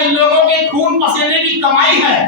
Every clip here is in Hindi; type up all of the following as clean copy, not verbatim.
के लोगों के खून पसीने की कमाई है,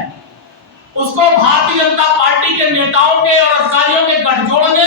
उसको भारतीय जनता पार्टी के नेताओं के और अधिकारियों के गठजोड़ ने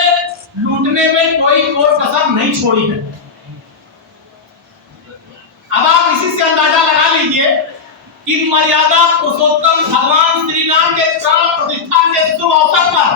लूटने में कोई कसर नहीं छोड़ी है। अब आप इसी से अंदाजा लगा लीजिए कि मर्यादा पुरुषोत्तम भगवान श्री राम के प्राण प्रतिष्ठा के शुभ अवसर पर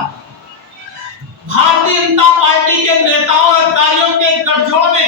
भारतीय जनता पार्टी के नेताओं और अधिकारियों के गठजोड़ ने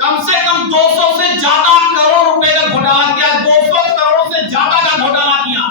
कम से कम 200 से ज्यादा करोड़ रुपए का घोटाला किया। 200 करोड़ से ज्यादा का घोटाला किया।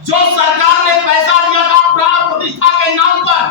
जो सरकार ने पैसा दिया था प्राण प्रतिष्ठा के नाम पर,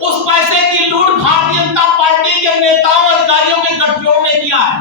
उस पैसे की लूट भारतीय जनता पार्टी के नेताओं और अधिकारियों के गठजोड़ ने किया है।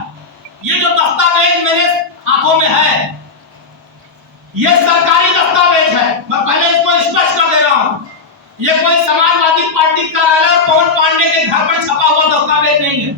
ये जो दस्तावेज मेरे हाथों में है, ये सरकारी दस्तावेज है। मैं पहले इसको स्पष्ट कर दे रहा हूं, ये कोई समाजवादी पार्टी कार्यालय पवन पांडे के घर पर छपा हुआ दस्तावेज नहीं है।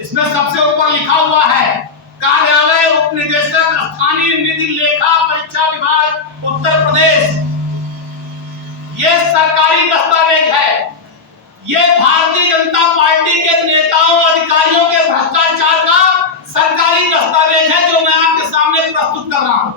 इसमें सबसे ऊपर लिखा हुआ है कार्यालय उप निदेशक स्थानीय निधि लेखा परीक्षा विभाग उत्तर प्रदेश। ये सरकारी दस्तावेज है। ये भारतीय जनता पार्टी के नेताओं अधिकारियों के भ्रष्टाचार का सरकारी दस्तावेज है जो मैं आपके सामने प्रस्तुत कर रहा हूं।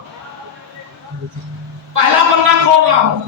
पहला पन्ना खोल रहा हूं।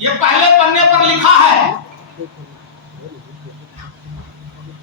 ये पहले पन्ने पर लिखा है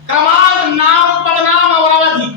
क्रमांक नाम पदनाम और अवधि।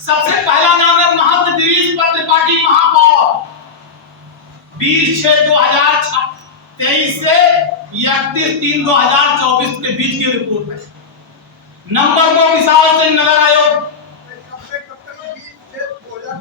सबसे पहला नाम है महंत गिरीश त्रिपाठी महापौर, 20/6/2023 से 31/3/2024 के बीच की रिपोर्ट है। नंबर 2 विशाल सिंह नगर आयोग,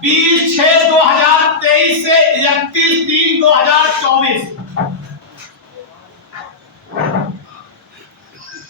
20/6/2023 से 31/3/2024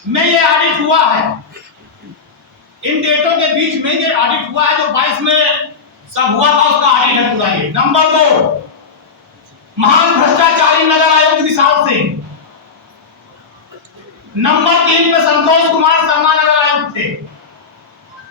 में ये ऑडिट हुआ है। इन डेटों के बीच में ये ऑडिट हुआ है। जो 22 में सब हुआ था उसका ऑडिट है पूरा ये। नंबर 2 महान भ्रष्टाचारी नगर आयुक्त विशाल सिंह। नंबर 3 पे संतोष कुमार शर्मा नगर आयुक्त थे।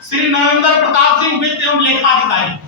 श्री नरेंद्र प्रताप सिंह वित्त एवं लेखा अधिकारी।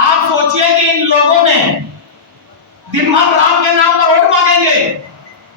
आप सोचिए कि इन लोगों ने दिन भर राम के नाम पर वोट मांगेंगे,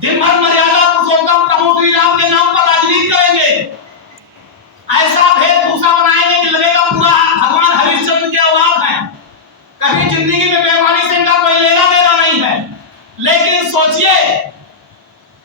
दिन भर मर्यादा पुरुषोत्तम प्रभु श्री राम के नाम पर राजनीति करेंगे, ऐसा वेशभूषा बनाएंगे कि लगेगा पूरा भगवान हरिश्चंद्र के औलाद हैं। कभी जिंदगी में बेईमानी से इनका कोई लेना देना नहीं है। लेकिन सोचिए,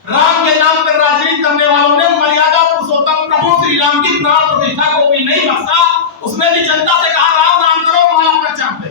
राम के नाम पर राजनीति करने वालों ने मर्यादा पुरुषोत्तम प्रभु श्री राम की प्राण प्रतिष्ठा को भी नहीं बख्शा। उसमें भी जनता से कहा राम नाम करो, माला पर चापे।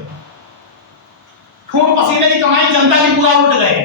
खून पसीने की कमाई जनता की पूरा उठ गए।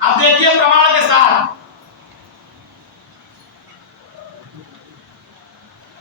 अब देखिए प्रमाण के साथ,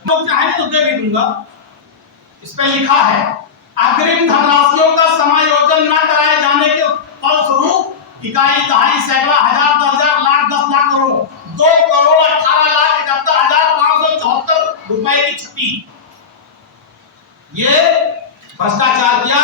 तो चाहे तो दे भी दूंगा। इस पे लिखा है अग्रिम धनराशियों का समायोजन न कराए जाने के फलस्वरूप इकाई दहाई सैकड़ा हजार 10,000 लाख 10 लाख करोड़ 2,18,71,574 रुपए की क्षति। ये भ्रष्टाचार किया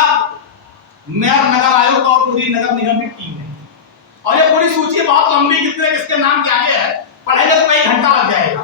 मेयर नगर आयोग और पूरी नगर निगम की टीम ने। और ये पूरी सूची बहुत लंबी, कितने किसके नाम के आगे है, पढ़ेंगे तो कई घंटा लग जाएगा।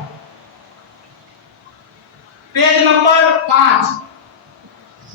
पेज नंबर 5,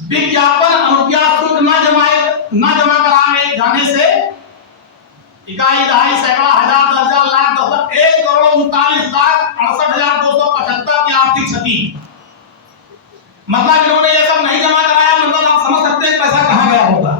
विज्ञापन अनुज्ञा शुल्क न जमा कराने जाने से इकाई दहाई सैकड़ा हजार 10,000 लाख 10 लाख 1,39,68,275 की आर्थिक क्षति। मतलब इन्होंने ये सब नहीं जमा कराया, मतलब आप समझ सकते हैं पैसा कहां गया होगा।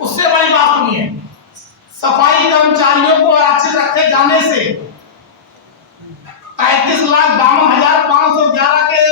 उससे बड़ी बात सुनिए, सफाई कर्मचारियों को आरक्षित रखे जाने से 35,52,511 के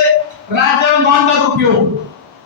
राजस्व का दुरुपयोग।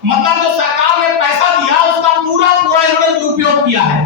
मतलब जो सरकार ने पैसा दिया उसका पूरा इन्होंने दुरुपयोग किया है।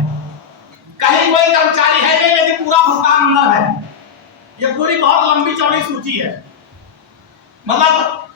कहीं कोई कर्मचारी है नहीं, लेकिन पूरा भुगतान अंदर है। ये पूरी बहुत लंबी चौड़ी सूची है। मतलब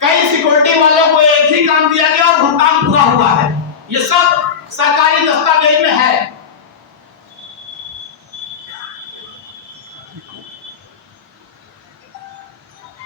कई सिक्योरिटी वालों को एक ही काम दिया गया और भुगतान पूरा हुआ है। ये सब सरकारी दस्तावेज में है।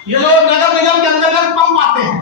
ये जो नगर निगम के अंतर्गत पंप आते हैं,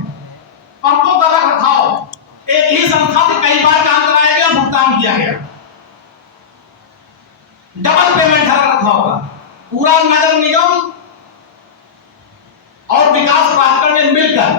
पंपों का रखरखाव एक ही संस्था से कई बार काम कराया गया, भुगतान किया गया, डबल पेमेंट है रखरखाव का। पूरा नगर निगम और विकास प्राधिकरण ने मिलकर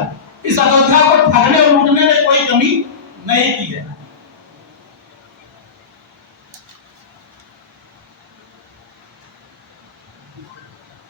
इस अयोध्या को ठगने और लूटने में कोई कमी नहीं की है।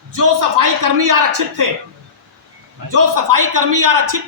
जो सफाई कर्मी आरक्षित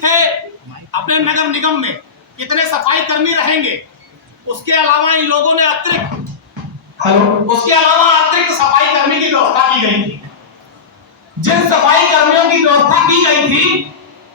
थे, अपने नगर निगम में कितने सफाई कर्मी रहेंगे, उसके अलावा इन लोगों ने अतिरिक्त सफाई कर्मी की व्यवस्था की गई थी। जिन सफाई कर्मियों की व्यवस्था की गई थी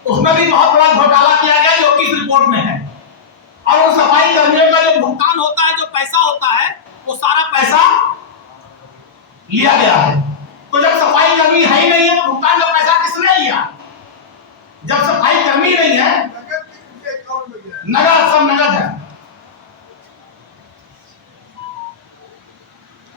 उसमें भी बहुत बड़ा घोटाला किया गया, जो कि इस रिपोर्ट में है। और उन सफाई कर्मियों का जो भुगतान होता है, जो पैसा होता है, वो सारा पैसा लिया गया है। तो जब सफाई कर्मी है ही नहीं है तो भुगतान का पैसा किसने लिया? जब सफाई कर्मी नहीं है, नगद, सब नगद है।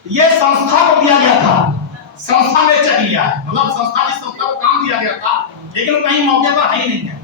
ये संस्था को दिया गया था, संस्था ने चेक लिया है, मतलब जिस संस्था को काम दिया गया था, लेकिन कहीं मौके पर है ही नहीं है।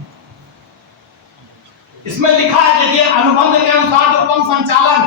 इसमें लिखा है, देखिए, अनुबंध के अनुसार जो उपक्रम संचालन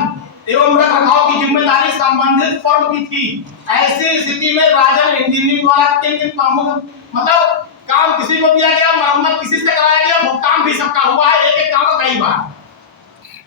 एवं रखरखाव की जिम्मेदारी संबंधित फर्म की थी, ऐसी स्थिति में राजन इंजीनियरिंग द्वारा किन प्रमुख, मतलब काम किसी को दिया गया, मरम्मत किसी से कराया गया, भुगतान भी सबका हुआ है, एक काम कई बार।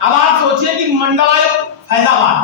अब आप सोचिए कि मंडलायुक्त फैजाबाद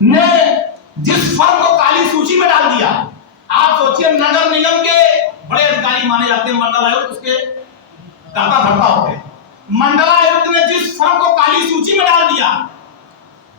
ने जिस फर्म को काली सूची में डाल दिया, आप सोचिए, नगर निगम के बड़े अधिकारी माने जाते हैं मंडलायुक्त, उसके दाता धरता होते हैं। मंडलायुक्त ने जिस फर्म को काली सूची में डाल दिया,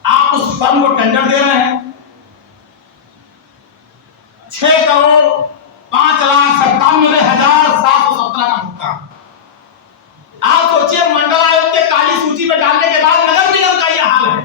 आप उस फर्म को टेंडर दे रहे हैं 6,05,97,717 का भुगतान। आप सोचिए, मंडलायुक्त के काली सूची में डालने के बाद नगर निगम का यह हाल है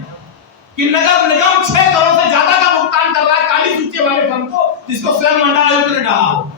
कि नगर निगम 6 करोड़ से ज्यादा का भुगतान कर रहा है काली सूची वाले फर्म को, जिसको स्वयं मंडलायुक्त ने डाला हो।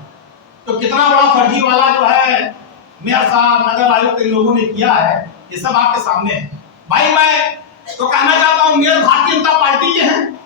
तो कितना बड़ा फर्जी वाला जो है मेयर साहब, नगर आयुक्त, इन लोगों ने किया है, ये सब आपके सामने है। भाई मैं तो कहना चाहता हूं, मेयर भारतीय जनता पार्टी के हैं,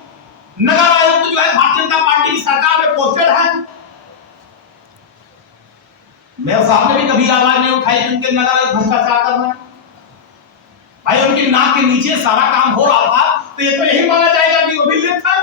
नगर आयुक्त जो है भारतीय जनता पार्टी की सरकार में पोस्टेड है। मेयर साहब ने भी कभी आवाज नहीं उठाई कि उनके नगर आयुक्त भ्रष्टाचार कर रहे हैं। भाई उनकी नाक के नीचे सारा काम हो रहा था, तो ये तो यही माना जाएगा कि वो भी लिप्त है।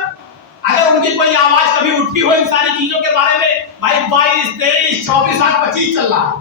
अगर उनकी कोई आवाज कभी उठी हो इन सारी चीजों के बारे में, भाई 22, 23, 24, 8, 25 चल रहा है,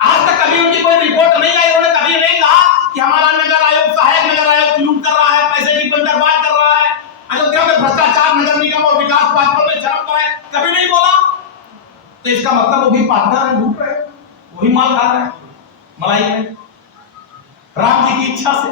आज तक कभी उनकी कोई रिपोर्ट नहीं आई। उन्होंने कभी नहीं कहा कि हमारा नगर आयोग, सहायक नगर आयोग लूट कर रहा है, पैसे की बंदरबाज कर रहा है, अयोध्या में भ्रष्टाचार, नगर निगम और विकास पार्षदों में शर्म तो है, कभी नहीं बोला। तो इसका मतलब वो भी पार्टनर है, लूट रहे, वही माल खा रहे हैं मलाई में। राम जी की इच्छा से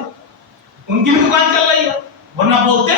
उनकी भी दुकान चल रही है, वरना बोलते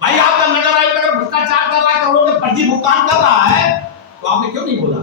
भाई आपका नगर आयोग अगर भ्रष्टाचार कर रहा है, करोड़ों के फर्जी भुगतान कर रहा है, तो आपने क्यों नहीं बोला?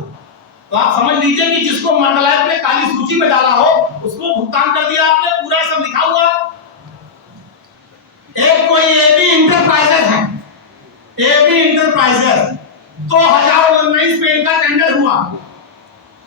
तो आप समझ लीजिए कि जिसको मंडलायुक्त ने काली सूची में डाला हो, उसको भुगतान कर दिया आपने, पूरा सब लिखा हुआ। एक कोई एबी इंटरप्राइजेज है, एबी इंटरप्राइजेज 2019 में इनका टेंडर हुआ,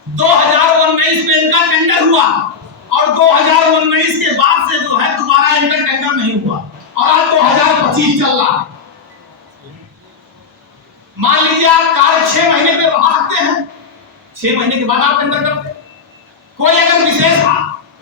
2019 में इनका टेंडर हुआ, और 2019 के बाद से जो है दोबारा इनका टेंडर नहीं हुआ, और आज 2025 चल रहा है। मान लीजिए आप कार्य 6 महीने पे बढ़ा सकते हैं, 6 महीने के बाद आप टेंडर करते। कोई अगर विशेष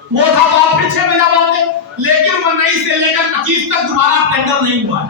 वो था तो आप फिर 6 महीना बढ़ाते, लेकिन 19 से लेकर 25 तक दोबारा टेंडर नहीं हुआ है,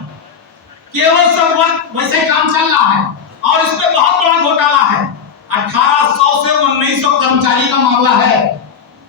केवल सब वक्त वैसे काम चल रहा है। और इसमें बहुत बड़ा घोटाला है, 1800 से 1900 कर्मचारी का मामला है।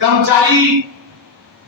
कर्मचारी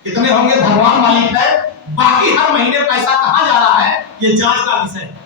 कितने होंगे भगवान मालिक है, बाकी हर महीने पैसा कहां जा रहा है ये जांच का विषय है।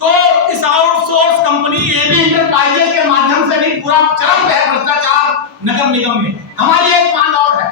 तो इस आउटसोर्स कंपनी एबी इंटरप्राइजेज के माध्यम से भी पूरा चरम पे है भ्रष्टाचार नगर निगम में। हमारी एक मांग और है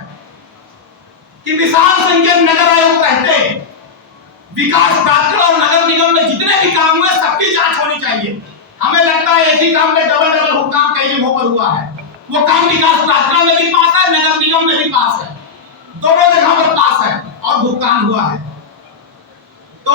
कि विशाल सिंह के नगर आयोग रहते विकास प्राधिकरण और नगर निगम में जितने भी काम हुए सबकी जांच होनी चाहिए। हमें लगता है एक ही काम में डबल भुगतान कई जगहों पर हुआ है। वो काम विकास प्राधिकरण में भी पास है, नगर निगम में भी पास है, दोनों जगह पर पास है और भुगतान हुआ है। तो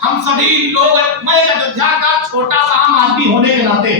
हम सभी लोग, मैं अयोध्या का छोटा सा आम आदमी होने के नाते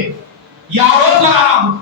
यह आरोप लगा रहा हूं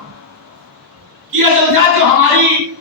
कि अयोध्या जो हमारी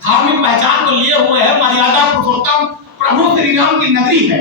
धार्मिक पहचान को लिए हुए है, मर्यादा पुरुषोत्तम प्रभु श्री राम की नगरी है,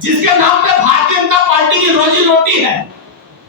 जिसके नाम पे भारतीय जनता पार्टी की रोजी रोटी है,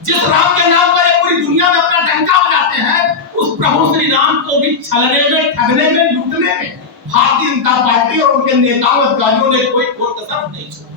जिस राम के नाम पर पूरी दुनिया में अपना डंका बजाते हैं, उस प्रभु श्री राम को भी छलने में, ठगने में, लूटने में भारतीय जनता पार्टी और उनके नेताओं अधिकारियों ने कोई कसर नहीं छोड़ी।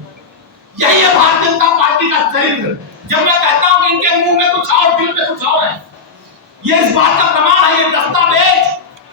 यही है भारतीय जनता पार्टी का चरित्र। जब मैं कहता हूं कि इनके मुंह में कुछ और, दिल में कुछ और है, ये इस बात का प्रमाण है,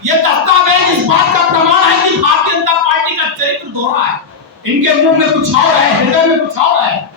ये दस्तावेज इस बात का प्रमाण है कि भारतीय जनता पार्टी का चरित्र दोहरा है। इनके मुंह में कुछ और है, हृदय में कुछ और है।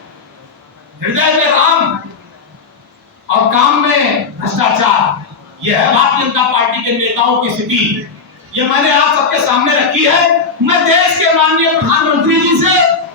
हृदय में राम और काम में भ्रष्टाचार। यह है भारतीय जनता पार्टी के नेताओं की स्थिति। ये मैंने आप सबके सामने रखी है। मैं देश के माननीय प्रधानमंत्री जी से,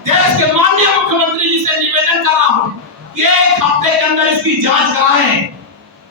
देश के माननीय मुख्यमंत्री जी से निवेदन कर रहा हूं कि एक हफ्ते के अंदर इसकी जांच कराएं,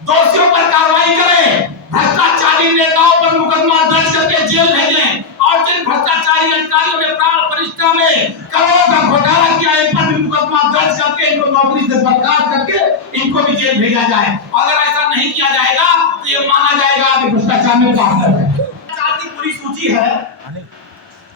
दोषियों पर कार्रवाई करें, भ्रष्टाचारी नेताओं पर मुकदमा दर्ज करके जेल भेजें और जिन भ्रष्टाचारी अधिकारियों ने प्राण प्रतिष्ठा में करोड़ों का घोटाला किया, इन पर भी मुकदमा दर्ज करके इनको नौकरी से बर्खास्त करके इनको भी जेल भेजा जाए। अगर ऐसा नहीं किया जाएगा तो ये माना जाएगा कि भ्रष्टाचार में पार्टनर है। भ्रष्टाचार की पूरी सूची है।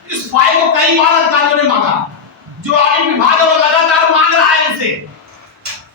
इस फाइल को कई बार अधिकारियों ने मांगा, जो ऑडिट विभाग है वो लगातार मांग रहा है इनसे।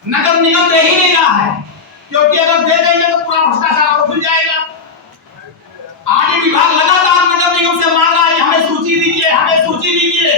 नगर निगम दे ही नहीं रहा है, क्योंकि अगर दे देंगे तो पूरा भ्रष्टाचार खुल जाएगा। ऑडिट विभाग लगातार नगर निगम से मांग रहा है, हमें सूची दीजिए, हमें सूची दीजिए,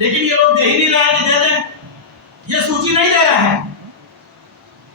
लेकिन ये लोग दे ही नहीं रहे कि दे दें। ये सूची नहीं दे रहे हैं,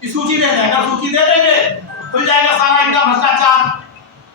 ये सूची दे दें। अगर सूची दे देंगे खुल जाएगा सारा इनका भ्रष्टाचार।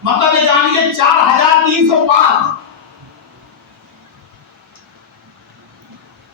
मतलब ये जानिए 4305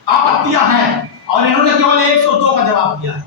आपत्तियां हैं और इन्होंने केवल 102 का जवाब दिया है,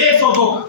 102 का।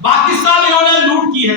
बाकी सब इन्होंने लूट की है,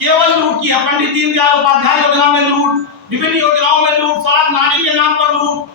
केवल लूट की है। पंडित दीनदयाल उपाध्याय योजना में लूट, विभिन्न योजनाओं में लूट, सड़क नाली के नाम पर लूट,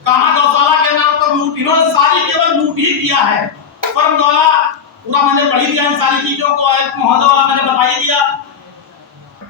कहां गौशाला के नाम पर लूट, इन्होंने सारी केवल लूट ही किया है। फर्म द्वारा पूरा मैंने पढ़ी दिया इन सारी चीजों को, महोदय वाला मैंने बता ही दिया।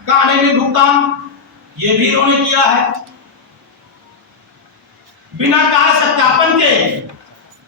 कहानी में भुगतान ये भी इन्होंने किया है, बिना कार्य सत्यापन के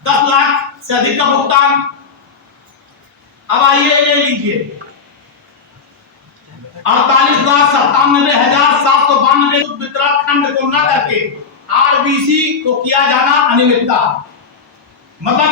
10 लाख से अधिक का भुगतान। अब आइए ये लीजिए, 48,97,792 वितरण खंड को न करके आरबीसी को किया जाना अनियमितता। मतलब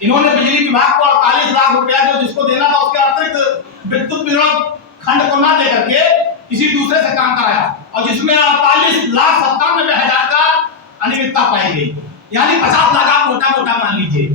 इन्होंने बिजली विभाग को 48 लाख रुपया जो जिसको देना था उसके अतिरिक्त विद्युत वितरण खंड को न दे करके किसी दूसरे से काम कराया, और जिसमें 48,97,792 का अनियमितता पाई गई। यानी 50 लाख आप मोटा मान लीजिए।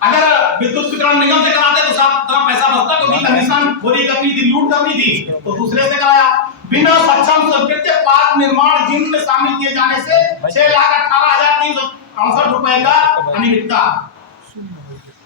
अगर विद्युत वितरण निगम से कराते तो साफ तरह पैसा बचता, क्योंकि कमीशन खोरी करनी थी, लूट करनी थी, तो दूसरे से कराया। बिना सक्षम स्वीकृत पार्क निर्माण जिन में शामिल किए जाने से 6,18,368 रुपए का अनियमितता।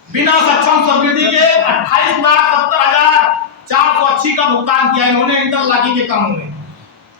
बिना सक्षम स्वीकृति के 28,70,480 का भुगतान किया इन्होंने इंटरलॉकिंग के कामों में।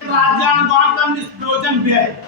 राज्य अनुदान का निष्प्रयोजन व्यय,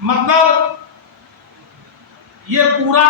मतलब ये पूरा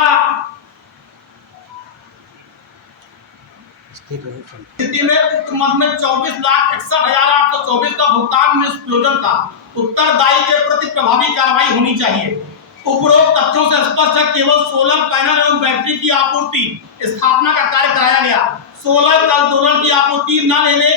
स्थिति में उक्त मद में 24,61,824 का भुगतान निष्प्रयोजन था। उत्तरदायी के प्रति प्रभावी कार्रवाई होनी चाहिए। उपरोक्त तथ्यों से स्पष्ट है केवल सोलर पैनल एवं बैटरी की आपूर्ति स्थापना का कार्य कराया गया। सोलर कल दोलन की आपूर्ति न लेने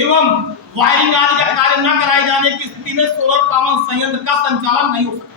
एवं वायरिंग आदि का कार्य न कराए जाने की स्थिति में सोलर पावर संयंत्र का संचालन नहीं हो सकता।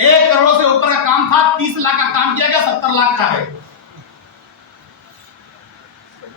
1 करोड़ से ऊपर का काम था, 30 लाख का काम किया गया, 70 लाख का है।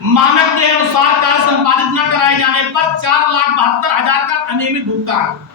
मानक के अनुसार कार्य संपादित न कराए जाने पर 4,72,000 का अनियमित भुगतान।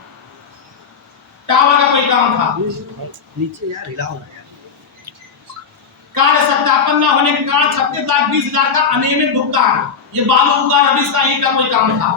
टावर का कोई काम था, नीचे यार हिला हो गया। कार्य सत्यापन न होने के कारण 36,20,000 का अनियमित भुगतान। ये बालू का रवि शाही का कोई काम था।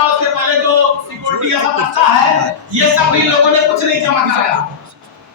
उसके पहले जो सिक्योरिटी सब अच्छा है, ये सब भी लोगों ने कुछ नहीं जमा कराया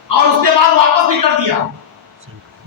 और उसके बाद वापस भी कर दिया।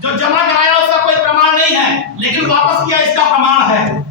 जो जमा कराया उसका कोई प्रमाण नहीं है, लेकिन वापस किया इसका प्रमाण है।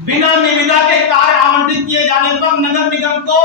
बिना निविदा के कार्य आवंटित किए जाने पर नगर निगम को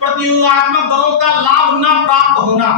प्रतियोगात्मक दरों का लाभ न प्राप्त होना।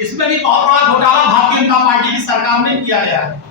इसमें भी बहुत बड़ा घोटाला भारतीय जनता पार्टी की सरकार में किया गया है,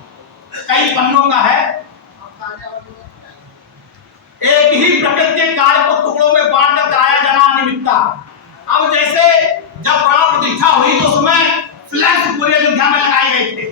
कई पन्नों का है। एक ही प्रकृति के कार्य को टुकड़ों में बांटकर कराया जाना अनियमितता। अब जैसे जब प्राण प्रतिष्ठा हुई तो उसमें फ्लैक्स पूरे अयोध्या में लगाए गए थे।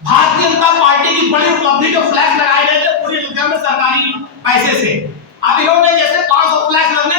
भारतीय जनता पार्टी की बड़ी उपलब्धि जो फ्लैक्स लगाए गए थे पूरी अयोध्या में सरकारी पैसे से। अब इन्होंने जैसे 500 फ्लैक्स लगने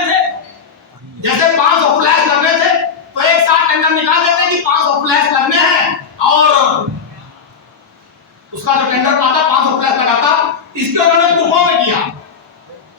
थे, तो एक साथ टेंडर निकाल देते कि 500 फ्लैक्स लगने हैं और उसका जो टेंडर पाता 500 फ्लैक्स लगाता। इसके उन्होंने टुकड़ों में किया,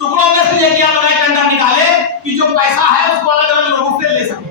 टुकड़ों में से ये किया बगैर टेंडर निकाले कि जो पैसा है उसको अलग अलग लोगों से ले सके,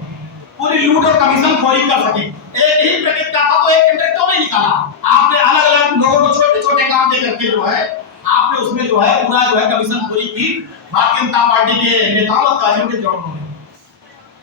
पूरी लूट और कमीशन खोरी कर सके। एक ही प्रकृति का था तो एक टेंडर क्यों नहीं कला, आपने अलग अलग लोगों को छोटे छोटे काम दे करके जो है आपने उसमें जो है पूरा जो है कमीशन पूरी की भारतीय जनता पार्टी के नेताओं और कार्यों के जोड़ों में।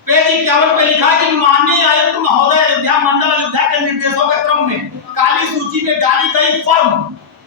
पेज 51 पे लिखा है कि माननीय आयुक्त महोदय अयोध्या मंडल अयोध्या के निर्देशों के क्रम में काली सूची में डाली गई फर्म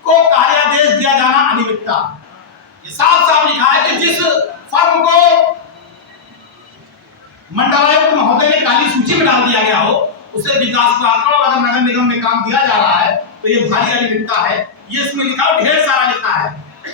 को कार्यादेश दिया जाना अनिवार्यता। ये साफ साफ लिखा है कि जिस फर्म को मंडलायुक्त महोदय ने काली सूची में डाल दिया गया हो उसे विकास प्राधिकरण और अगर नगर निगम में काम दिया जा रहा है तो ये भारी अनिवार्यता है। ये इसमें लिखा है, ढेर सारा लिखा है।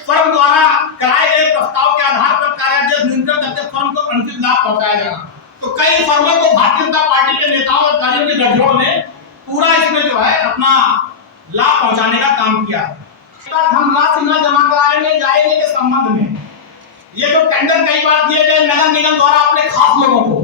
फर्म द्वारा कराए गए प्रस्ताव के आधार पर कार्यादेश नियंत्रण करके फर्म को अनुचित लाभ पहुंचाया जाना। तो कई फर्मों को भारतीय जनता पार्टी के नेताओं और कार्यों के गठजोड़ ने पूरा इसमें जो है अपना लाभ पहुंचाने का काम किया है। धनराशि न जमा कराने जाने के संबंध में ये जो टेंडर कई बार दिए गए नगर निगम द्वारा अपने खास लोगों को,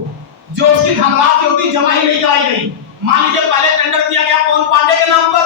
जो उसकी धनराशि होती जमा ही नहीं कराई गई। मान लीजिए पहले टेंडर दिया गया पवन पांडे के नाम पर,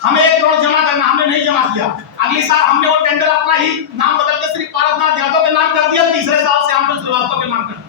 हमें 1 करोड़ जमा करना, हमने नहीं जमा किया। अगली साल हमने वो टेंडर अपना ही नाम बदल के श्री पारसनाथ यादव के नाम कर दिया, तीसरे साल से हमने श्रीवास्तव के नाम कर दिया।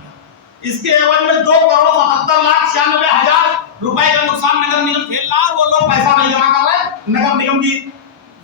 इसके एवज में 2,77,96,000 रुपए का नुकसान नगर निगम झेल रहा है। वो लोग पैसा नहीं जमा कर रहे, नगर निगम की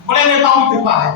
बड़े नेताओं की कृपा है।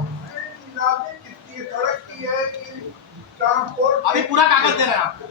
अभी पूरा कागज दे रहे हैं आपको।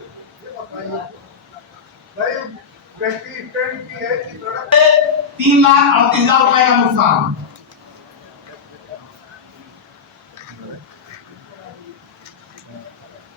3,38,000 रुपए का नुकसान।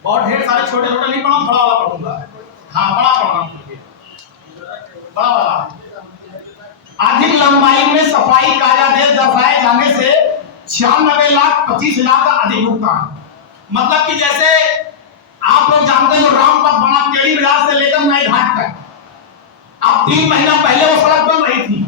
बहुत ढेर सारे छोटे छोटे नहीं पढ़ा, बड़ा वाला पढ़ूंगा। हाँ बड़ा पढ़ना, बड़ा वाला। अधिक लंबाई में सफाई कार्यादेश दर्शाए जाने से 96,25,000 का अधिक भुगतान। मतलब कि जैसे आप लोग जानते हैं जो रामपथ बना टेढ़ी बाजार से लेकर नए घाट तक, अब 3 महीना पहले वो सड़क बन रही थी,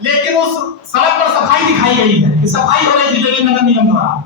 लेकिन उस सड़क पर सफाई दिखाई गई है कि सफाई हो रही थी, लेकिन नगर निगम द्वारा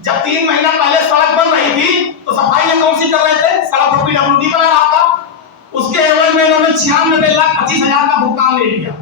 जब 3 महीना पहले सड़क बन रही थी तो सफाई ये कौन सी कर रहे थे, सड़क पर पीडब्ल्यूडी बना रहा था। उसके एवज में इन्होंने 96,25,000 का भुगतान ले लिया।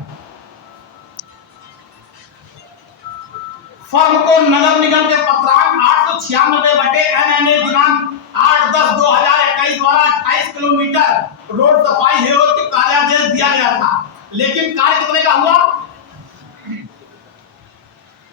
फर्म को नगर निगम के पत्रांक 896/NNA दिनांक 8/10/2021 द्वारा 28 किलोमीटर रोड सफाई हेतु के कार्यादेश दिया गया था, लेकिन कार्य कितने का हुआ?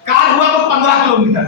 कार्य हुआ तो 15 किलोमीटर।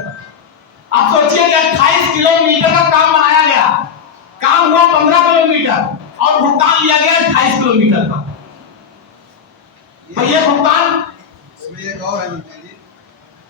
अब सोचिए कि 28 किलोमीटर का काम बनाया गया, काम हुआ 15 किलोमीटर और भुगतान लिया गया 28 किलोमीटर का। तो ये भुगतान इसमें एक और है जी,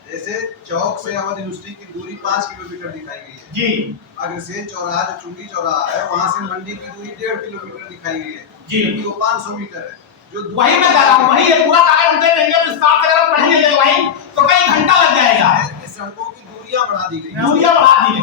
जैसे चौक से अवध यूनिवर्सिटी की दूरी 5 किलोमीटर दिखाई गई है जी, अग्रसेन चौराहा जो चुंगी चौराहा है वहां से मंडी की दूरी 1.5 किलोमीटर दिखाई गई है जी, क्योंकि वो 500 मीटर है। जो वही मैं कह रहा हूँ, वही ये पूरा कागज उनसे देंगे विस्तार से, अगर पढ़ेंगे वही तो कई घंटा लग जाएगा। सड़कों की दूरियां बढ़ा दी गई, दूरियां बढ़ा दी गई,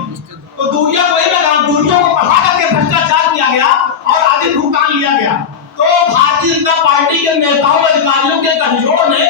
तो दूरियां वही मैं कह रहा हूँ, दूरियों को बढ़ा करके भ्रष्टाचार किया गया और अधिक भुगतान लिया गया। तो भारतीय जनता पार्टी के नेताओं अधिकारियों के गठजोड़ ने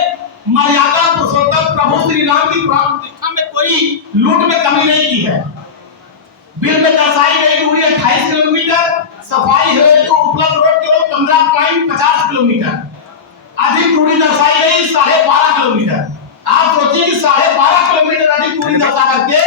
मर्यादा पुरुषोत्तम प्रभु श्री राम की प्रतिष्ठा में कोई लूट में कमी नहीं की है। बिल में दर्शाई गई दूरी 28 किलोमीटर, सफाई हेतु उपलब्ध रोड केवल 15.50 किलोमीटर, अधिक दूरी दर्शाई गई 12.5 किलोमीटर। आप सोचिए कि 12.5 किलोमीटर अधिक दूरी दर्शा करके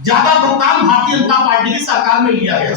ज्यादा भुगतान भारतीय जनता पार्टी की सरकार में लिया गया।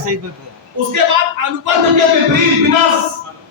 उसके बाद अनुबंध के विपरीत बिना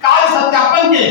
कार्य सत्यापन के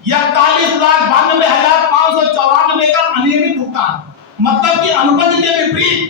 41,92,594 का अनियमित भुगतान। मतलब कि अनुबंध के विपरीत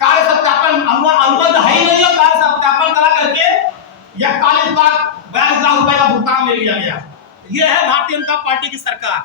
कार्य सत्यापन, अनुबंध है ही नहीं, कार्य सत्यापन करा करके 41,42,000 रुपए का भुगतान ले लिया गया। यह है भारतीय जनता पार्टी की सरकार।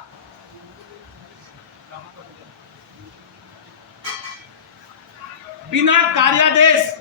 बिना कार्यादेश,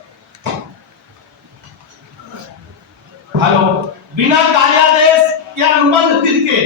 बिना कार्यादेश या अनुबंध तिथि के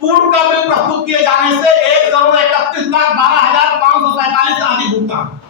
पूर्व का बिल प्रस्तुत किए जाने से 1,31,12,547 आदि भुगतान।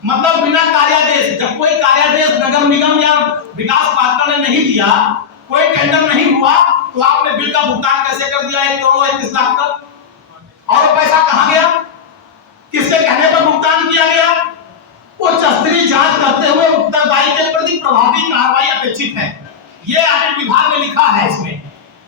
मतलब बिना कार्यादेश, जब कोई कार्यादेश नगर निगम या विकास प्राधिकरण ने नहीं दिया, कोई टेंडर नहीं हुआ, तो आपने बिल का भुगतान कैसे कर दिया 1,31,00,000 का? और पैसा कहां गया? किसके कहने पर भुगतान किया गया? उच्च स्तरीय जांच करते हुए उत्तरदायी के प्रति प्रभावी कार्रवाई अपेक्षित है। यह आडिट विभाग में लिखा है इसमें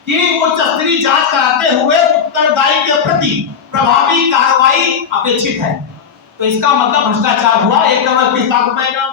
कि उच्च स्तरीय जांच कराते हुए उत्तरदायी के प्रति प्रभावी कार्रवाई अपेक्षित है। तो इसका मतलब भ्रष्टाचार हुआ 1,31,00,000 रुपए का।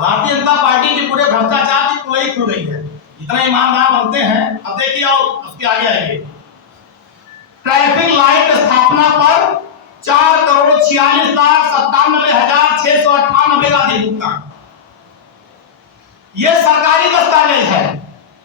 भारतीय जनता पार्टी के पूरे भ्रष्टाचार की पुलाई खुल गई है। इतना ईमानदार बनते हैं। अब देखिए और उसके आगे आइए। ट्रैफिक लाइट स्थापना पर 4,46,97,698 का भुगतान। ये सरकारी दस्तावेज है।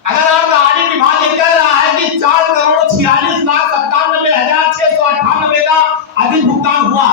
अगर आपका ऑडिट विभाग ये कह रहा है कि 4,46,97,698 का अधिक भुगतान हुआ,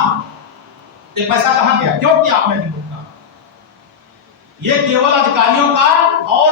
ये पैसा कहां गया? क्यों किया आपने भुगतान? ये केवल अधिकारियों का और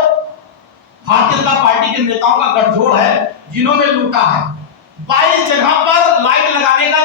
भारतीय जनता पार्टी के नेताओं का गठजोड़ है, जिन्होंने लूटा है। 22 जगह पर लाइट लगाने का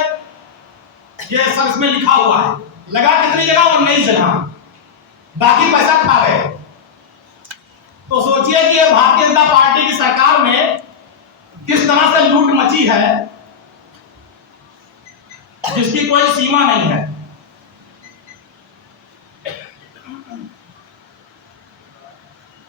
ये सब इसमें लिखा हुआ है। लगा कितनी जगह? 19 जगह। बाकी पैसा खा गए। तो सोचिए कि ये भारतीय जनता पार्टी की सरकार में किस तरह से लूट मची है, जिसकी कोई सीमा नहीं है।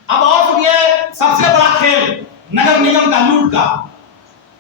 अब और सुनिए, सबसे बड़ा खेल नगर निगम का लूट का।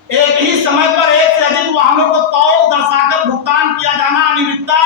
एक ही समय पर एक से अधिक वाहनों को तौल दर्शाकर भुगतान किया जाना अनियमितता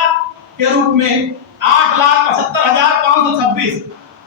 के रूप में 8,75,526।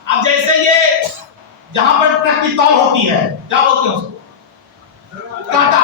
अब जैसे ये जहां पर ट्रक की तौल होती है, क्या बोलते हैं उसको? काटा।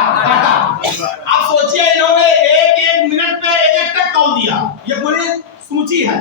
अब सोचिए इन्होंने एक मिनट पे एक ट्रक तौल दिया। ये पूरी सूची है।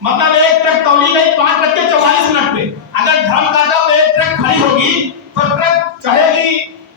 मतलब एक ट्रक तौली गई 5:44 पे। अगर धर्म काटा तो एक ट्रक खड़ी होगी, तो ट्रक चढ़ेगी,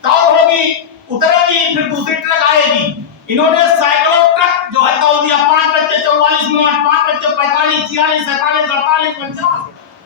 तौल होगी, उतरेगी, फिर दूसरी ट्रक आएगी। इन्होंने सैकड़ों ट्रक जो है तौल दिया। 5:44 मिनट, 5:45, 46, 47, 48, 50,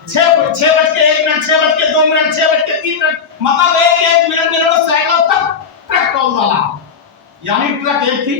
6:01, 6:02, 6:03। मतलब एक मिनट में इन्होंने सैकड़ों तक ट्रक तौल डाला। यानी ट्रक एक थी,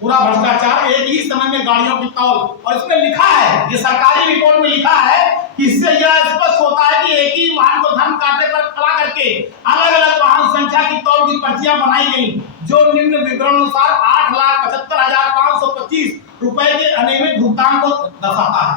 पूरा भ्रष्टाचार। एक ही समय में गाड़ियों की तौल। और इसमें लिखा है, ये सरकारी रिपोर्ट में लिखा है कि इससे यह स्पष्ट होता है कि एक ही वाहन को धर्म कांटे पर खड़ा करके अलग अलग वाहन संख्या की तौल की पर्चियां बनाई गई, जो निम्न विवरण अनुसार 8,75,525 रुपए के अनियमित भुगतान को दर्शाता है।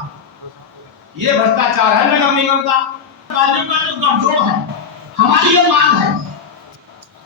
ये भ्रष्टाचार है नगर निगम का। राज्यों का जो गठजोड़ है, हमारी ये मांग है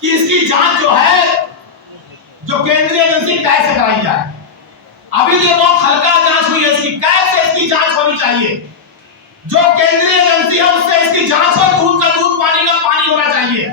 कि इसकी जांच जो है, जो केंद्रीय एजेंसी कैसे कराई जाए। अभी ये बहुत हल्का जांच हुई है इसकी, कैसे इसकी जांच होनी चाहिए। जो केंद्रीय एजेंसी है उससे इसकी जांच हो। दूध का दूध, पानी का पानी होना चाहिए।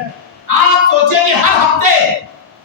आप सोचिए कि हर हफ्ते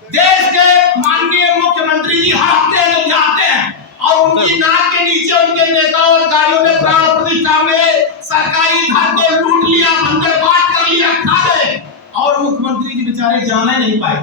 देश के माननीय मुख्यमंत्री जी हर हफ्ते अयोध्या आते हैं और उनकी नाक के नीचे उनके नेताओं और कार्यों ने प्राण प्रतिष्ठा में सरकारी धन को लूट लिया, मंदिर बांट कर लिया, खा गए। और मुख्यमंत्री जी बेचारे जाने नहीं पाए।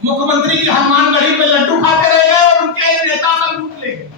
मुख्यमंत्री जी हनुमानगढ़ी पे लड्डू खाते रह गए और उनके नेता सब लूट ले गए।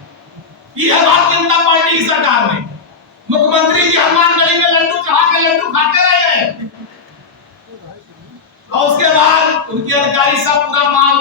ये है भारतीय जनता पार्टी की सरकार में। मुख्यमंत्री जी हनुमानगढ़ी में लड्डू चढ़ा के लड्डू खाते रह गए और उसके बाद उनके अधिकारी सब पूरा माल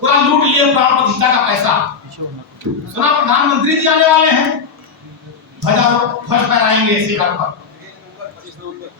पूरा लूट लिए, प्राण प्रतिष्ठा का पैसा। सुना प्रधानमंत्री जी आने वाले हैं, ध्वज फहराएंगे शिखर पर।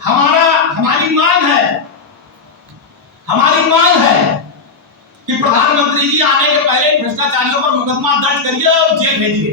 हमारी मांग है कि प्रधानमंत्री जी आने के पहले भ्रष्टाचारियों पर मुकदमा दर्ज करिए और जेल भेजिए।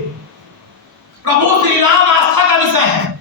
प्रभु श्री राम आस्था का विषय है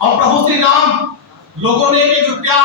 और प्रभु श्री राम लोगों ने 1 रुपया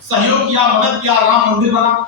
सहयोग किया, मदद किया, राम मंदिर बना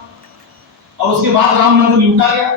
और उसके बाद राम मंदिर लूटा गया।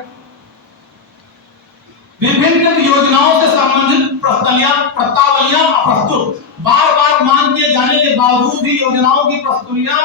विभिन्न योजनाओं से संबंधित प्रस्तावलियां प्रस्तुत, बार बार मांग किए जाने के बावजूद भी योजनाओं की प्रस्तुतियां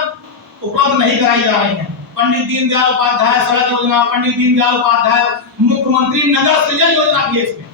उपलब्ध नहीं कराई जा रही हैं। पंडित दीनदयाल उपाध्याय सड़क योजना, पंडित दीनदयाल उपाध्याय मुख्यमंत्री नगर सृजन योजना भी है इसमें।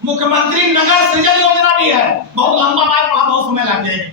मुख्यमंत्री नगर सृजन योजना भी है। बहुत लंबा बात पढ़ा, बहुत समय लग जाएगा।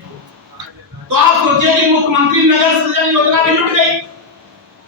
तो आप सोचिए कि मुख्यमंत्री नगर सृजन योजना भी लुट गई।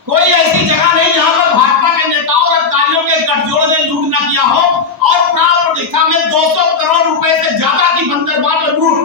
कोई ऐसी जगह नहीं जहां पर भाजपा के नेताओं और अधिकारियों के गठजोड़ ने लूट न किया हो। और प्राण प्रतिष्ठा में 200 करोड़ रुपए से ज्यादा की बंदरबांट लूट।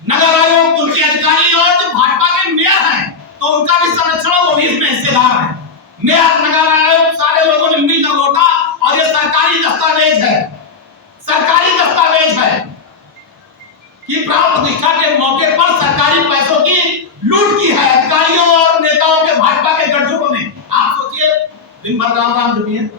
नगर आयोग, उनके अधिकारी और जो भाजपा के मेयर हैं, तो उनका भी संरक्षण, वो भी इसमें हिस्सेदार है। मेयर, नगर आयोग, सारे लोगों ने मिलकर लूटा। और ये सरकारी दस्तावेज है कि प्राण प्रतिष्ठा के मौके पर सरकारी पैसों की लूट की है अधिकारियों और नेताओं के, भाजपा के गठजोड़ों ने। आप सोचिए, दिन भर राम राम जपी है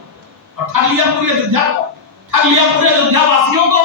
और ठग लिया पूरे अयोध्या को, ठग लिया पूरे अयोध्या वासियों को।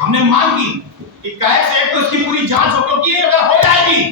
हमने मांग की कि कैसे तो इसकी पूरी जांच हो, क्योंकि अगर हो जाएगी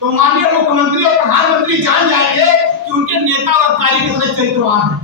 तो माननीय मुख्यमंत्री और प्रधानमंत्री जान जाएंगे कि उनके नेता और अधिकारी कितने चरित्रवान हैं।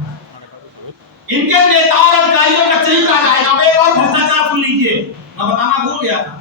इनके नेता और अधिकारियों का चरित्र आ जाएगा। अब एक और भ्रष्टाचार सुन लीजिए, मैं बताना भूल गया था।